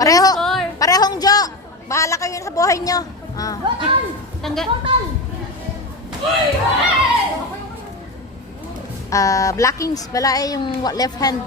Parehong Jo. Bahala kayo sa buhay nyo. Tangga. Blockings. Bala ay yung left hand.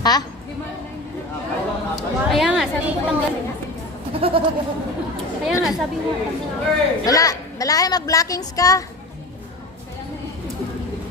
Ha? Kaya nga, sabi ko tanggalin. Kaya nga, sabi mo. Bala ay mag-blockings ka.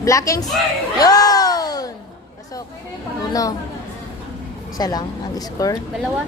Blockings. Yun! Pasok. Uno. Isa lang ang score. Dalawa.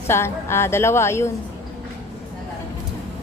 Saan? Dalawa. Yun.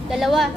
Dalawa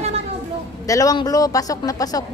naman o blue. Dalawang blue. Pasok na pasok.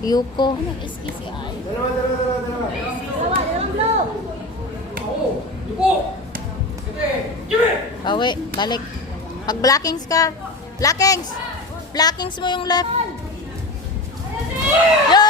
Yuko. Ano, SKCI? Dalawa. Dalawang blue. Bawi. Balik. Mag-blockings ka. Blockings! Blockings mo yung left. Yo!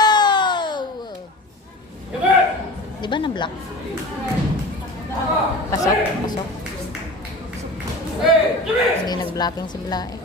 Di ba na-block? Pasok. Hindi nag-blocking si Blae.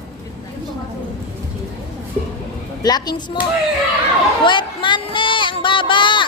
Blockings mo. Wet man ang baba.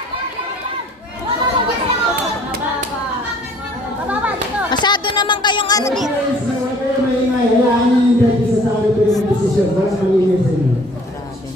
Bababa dito. Masyado naman kayong ano dito.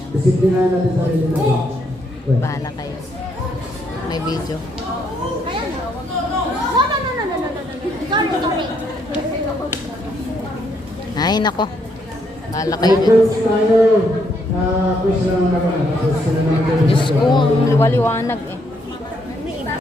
Disiplinahan natin sa rin natin. Bahala kayo. May video. No. Ikaw mo kami. Ay, nako. Bahala kayo. First tayo, quiz na naman. Diyos ko, ang liwaliwanag eh.